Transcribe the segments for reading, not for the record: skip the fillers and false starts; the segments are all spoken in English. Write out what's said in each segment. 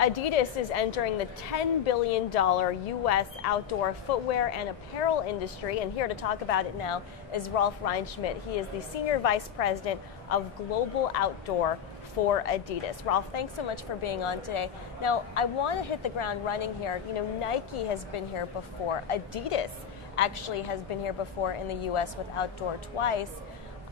Adidas is entering the $10 billion U.S. outdoor footwear and apparel industry, and here to talk about it now is Rolf Reinschmidt. He is the Senior Vice President of Global Outdoor for Adidas. Rolf, thanks so much for being on today. Now, I want to hit the ground running here. You know, Nike has been here before. Adidas actually has been here before in the U.S. with outdoor twice.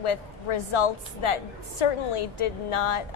With results that certainly did not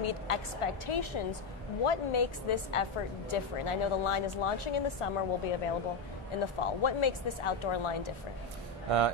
meet expectations. What makes this effort different? I know the line is launching in the summer, will be available in the fall. What makes this outdoor line different?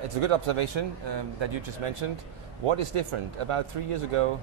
It's a good observation that you just mentioned. What is different? About 3 years ago,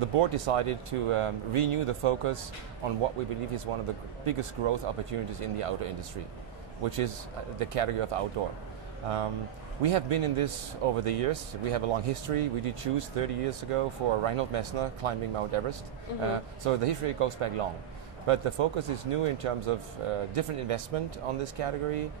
the board decided to renew the focus on what we believe is one of the biggest growth opportunities in the outdoor industry, which is the category of outdoor. We have been in this over the years. We have a long history. We did choose 30 years ago for Reinhold Messner climbing Mount Everest. So the history goes back long. But the focus is new in terms of different investment on this category,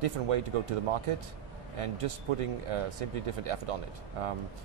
different way to go to the market, and just putting simply different effort on it.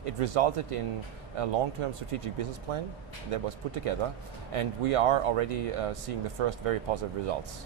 It resulted in a long-term strategic business plan that was put together, and we are already seeing the first very positive results.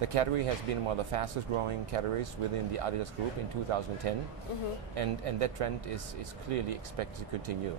The category has been one of the fastest growing categories within the Adidas Group in 2010, and that trend is clearly expected to continue.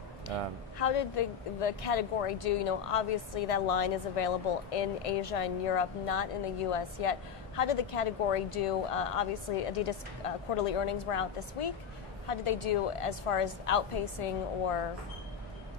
How did the category do? You know, obviously that line is available in Asia and Europe, not in the US yet. How did the category do? Obviously Adidas quarterly earnings were out this week. How did they do as far as outpacing or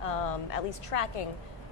at least tracking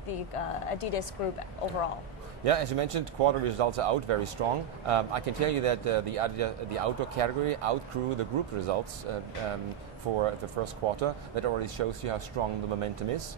the Adidas Group overall? Yeah, as you mentioned, quarter results are out very strong. I can tell you that the outdoor category outgrew the group results for the first quarter. That already shows you how strong the momentum is.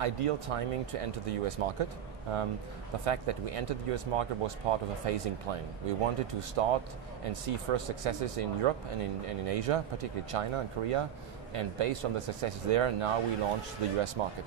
Ideal timing to enter the US market. The fact that we entered the US market was part of a phasing plan. We wanted to start and see first successes in Europe and in Asia, particularly China and Korea. And based on the successes there, now we launched the US market.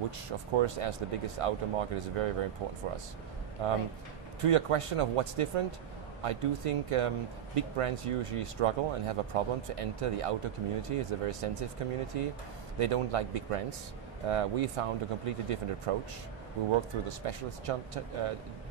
Which, of course, as the biggest outdoor market, is very, very important for us. To your question of what's different, I do think big brands usually struggle and have a problem to enter the outdoor community. It's a very sensitive community. They don't like big brands. We found a completely different approach. We work through the specialist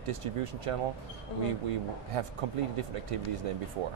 distribution channel. We have completely different activities than before.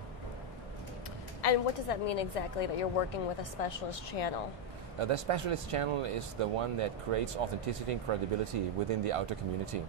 And what does that mean exactly, that you're working with a specialist channel? The specialist channel is the one that creates authenticity and credibility within the outdoor community.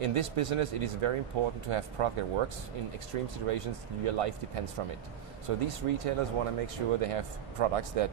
In this business, it is very important to have product that works. In extreme situations, your life depends from it. So these retailers want to make sure they have products that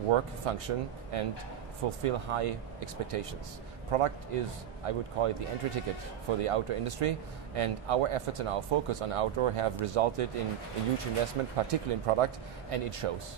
work, function, and fulfill high expectations. Product is, I would call it, the entry ticket for the outdoor industry, and our efforts and our focus on outdoor have resulted in huge investment, particularly in product, and it shows.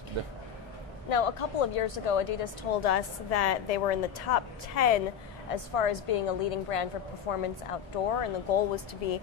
Now, a couple of years ago, Adidas told us that they were in the top 10 as far as being a leading brand for performance outdoor, and the goal was to be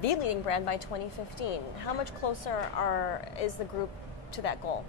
the leading brand by 2015. How much closer is the group to that goal?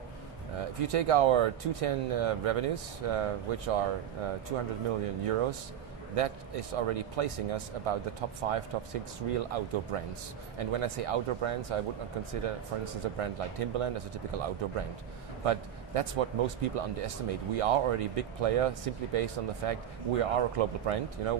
If you take our 2010 revenues, which are 200 million euros, that is already placing us about the top 5, top 6 real outdoor brands. And when I say outdoor brands, I would not consider, for instance, a brand like Timberland as a typical outdoor brand. But that's what most people underestimate. We are already a big player simply based on the fact we are a global brand. You know,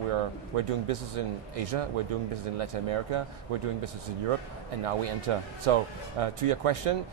we're doing business in Asia, we're doing business in Latin America, we're doing business in Europe, and now we enter. So to your question,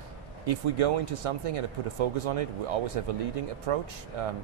if we go into something and put a focus on it, we always have a leading approach.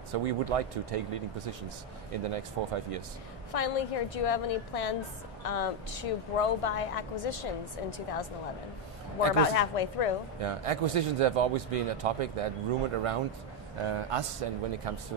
So we would like to take leading positions in the next 4 or 5 years. Finally here, do you have any plans to grow by acquisitions in 2011? We're about halfway through. Yeah, acquisitions have always been a topic that rumored around us, and when it comes to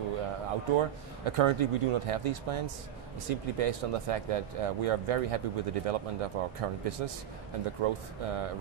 outdoor. Currently, we do not have these plans, simply based on the fact that we are very happy with the development of our current business and the growth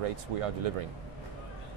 rates we are delivering.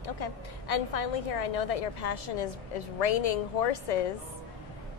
Okay. And finally here, I know that your passion is reining horses.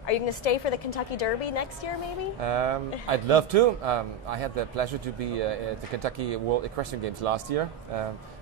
Are you going to stay for the Kentucky Derby next year, maybe? I'd love to. I had the pleasure to be at the Kentucky World Equestrian Games last year,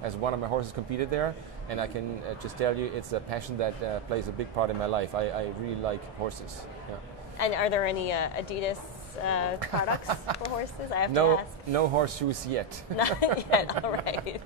as one of my horses competed there, and I can just tell you it's a passion that plays a big part in my life. I really like horses. Yeah. And are there any Adidas products for horses? I have to ask. No horseshoes yet. Not yet, all right.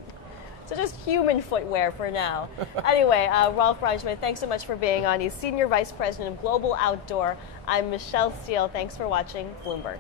So just human footwear for now. Anyway, Rolf Reinschmidt, thanks so much for being on. He's Senior Vice President of Global Outdoor. I'm Michele Steele. Thanks for watching Bloomberg.